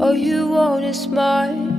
All you want is my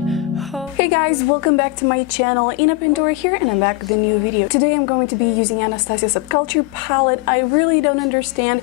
Hey guys, welcome back to my channel. Ina Pandora here, and I'm back with a new video. Today I'm going to be using Anastasia Subculture palette. I really don't understand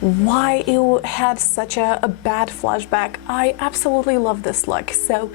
why it had such a bad flashback. I absolutely love this look. So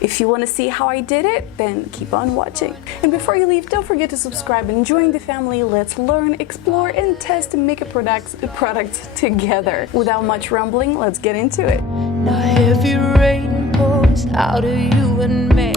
if you want to see how I did it, then keep on watching. And before you leave, don't forget to subscribe and join the family. Let's learn, explore, and test makeup products together. Without much rambling, let's get into it. Now heavy rain pours out of you and me.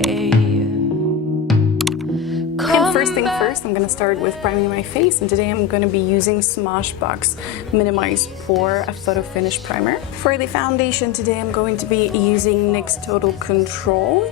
And first thing first, I'm going to start with priming my face, and today I'm going to be using SMASHBOX Minimize Pore Photo Finish Primer. For the foundation today, I'm going to be using NYX Total Control.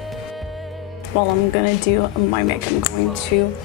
While I'm going to do my makeup, I'm going to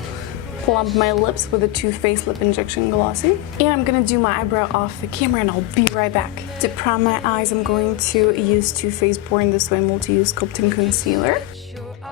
plump my lips with a Too Faced Lip Injection Glossy. And I'm going to do my eyebrow off the camera, and I'll be right back. To prime my eyes, I'm going to use Too Faced Born This Way Multi-Use Sculpting Concealer.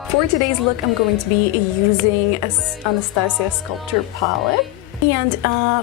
For today's look, I'm going to be using Anastasia Sculpture palette. And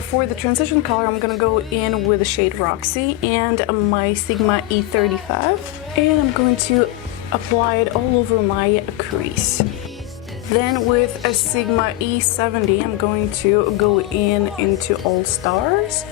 for the transition color, I'm going to go in with the shade Roxy and my Sigma E35. And I'm going to apply it all over my crease. Then with a Sigma E70, I'm going to go into All Stars.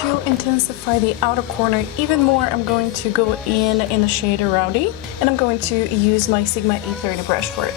To intensify the outer corner even more, I'm going to go in the shade Rowdy, and I'm going to use my Sigma E30 brush for it.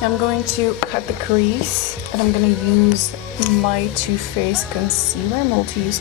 I'm going to cut the crease, and I'm going to use my Too Faced Concealer, Multi-Use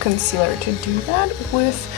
Concealer to do that with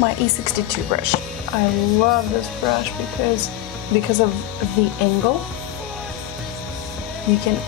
my E62 brush. I love this brush because of the angle. You can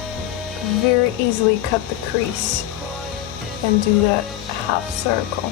very easily cut the crease and do that half circle.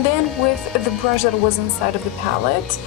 Then with the brush that was inside of the palette,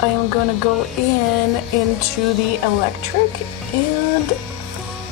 I am going to go into the electric and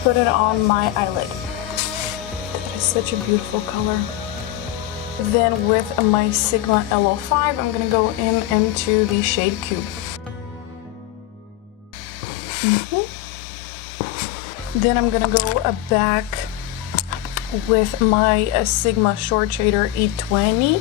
put it on my eyelid. That is such a beautiful color. Then with my Sigma LO5, I'm going to go into the shade Cube. Then I'm going to go back with my Sigma Short Shader E20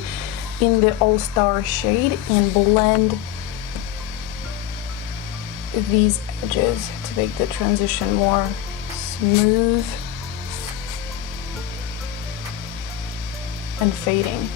in the All Star shade and blend these edges to make the transition more smooth and fading.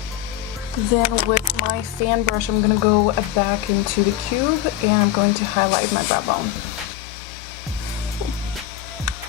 Then with my fan brush, I'm gonna go back into the cube and I'm going to highlight my brow bone.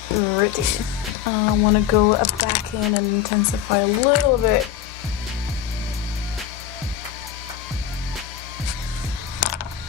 Pretty. I want to go back in and intensify a little bit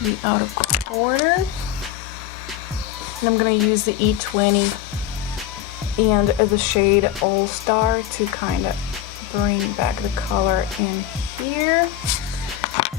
the outer corner. And I'm going to use the E20 and the shade All Star to kind of bring back the color in here.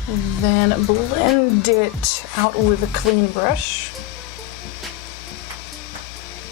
And then blend it out with a clean brush.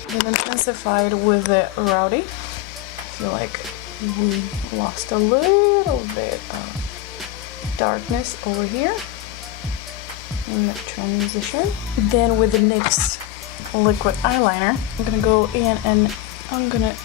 Then intensify it with the Rowdy. I feel like we lost a little bit of darkness over here in the transition. Then with the NYX liquid eyeliner, I'm gonna go in and I'm gonna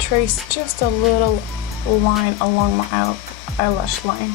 trace just a little line along my eyelash line.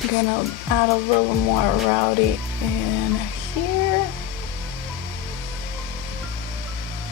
I'm gonna add a little more Rowdy in here,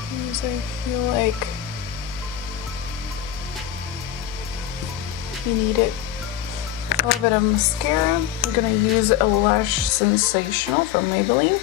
because I feel like you need it. A little bit of mascara. I'm gonna use a Lash Sensational from Maybelline.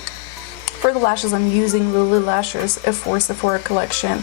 For the lashes, I'm using Lily Lashes for Sephora Collection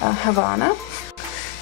Havana.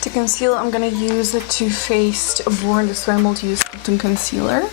To conceal, I'm gonna use the Too Faced Born This Way Multi-Use Concealer.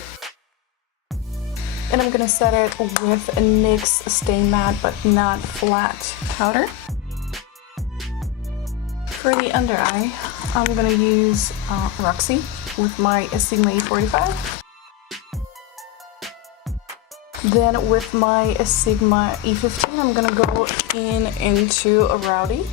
And I'm gonna set it with a NYX Stay Matte But Not Flat powder. For the under eye, I'm gonna use Roxy with my Sigma E45. Then with my Sigma E15, I'm gonna go into a Rowdy.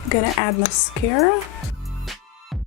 I'm gonna add mascara. I'm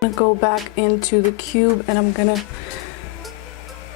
gonna go back into the cube and I'm gonna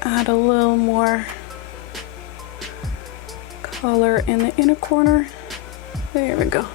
add a little more color in the inner corner. There we go,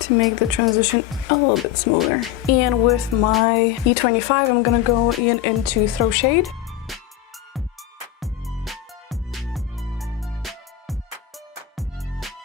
to make the transition a little bit smoother. And with my E25, I'm gonna go into Throw Shade.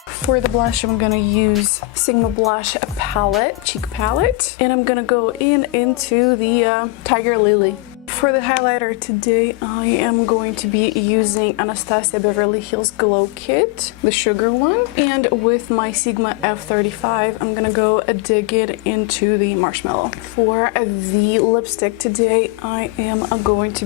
For the blush, I'm gonna use Sigma Blush palette, cheek palette, and I'm gonna go into the Tiger Lily. For the highlighter today, I am going to be using Anastasia Beverly Hills Glow Kit, the sugar one. And with my Sigma F35, I'm gonna go dig it into the Marshmallow. For the lipstick today, I am going to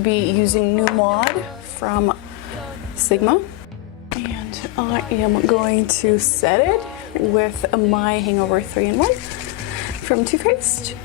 be using New Mod from Sigma. And I am going to set it with my Hangover 3-in-1 from Too Faced.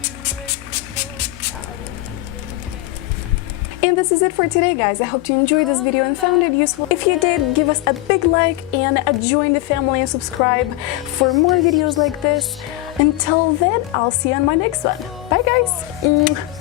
And this is it for today, guys. I hope you enjoyed this video and found it useful. If you did, give us a big like and join the family and subscribe for more videos like this. Until then, I'll see you on my next one. Bye, guys.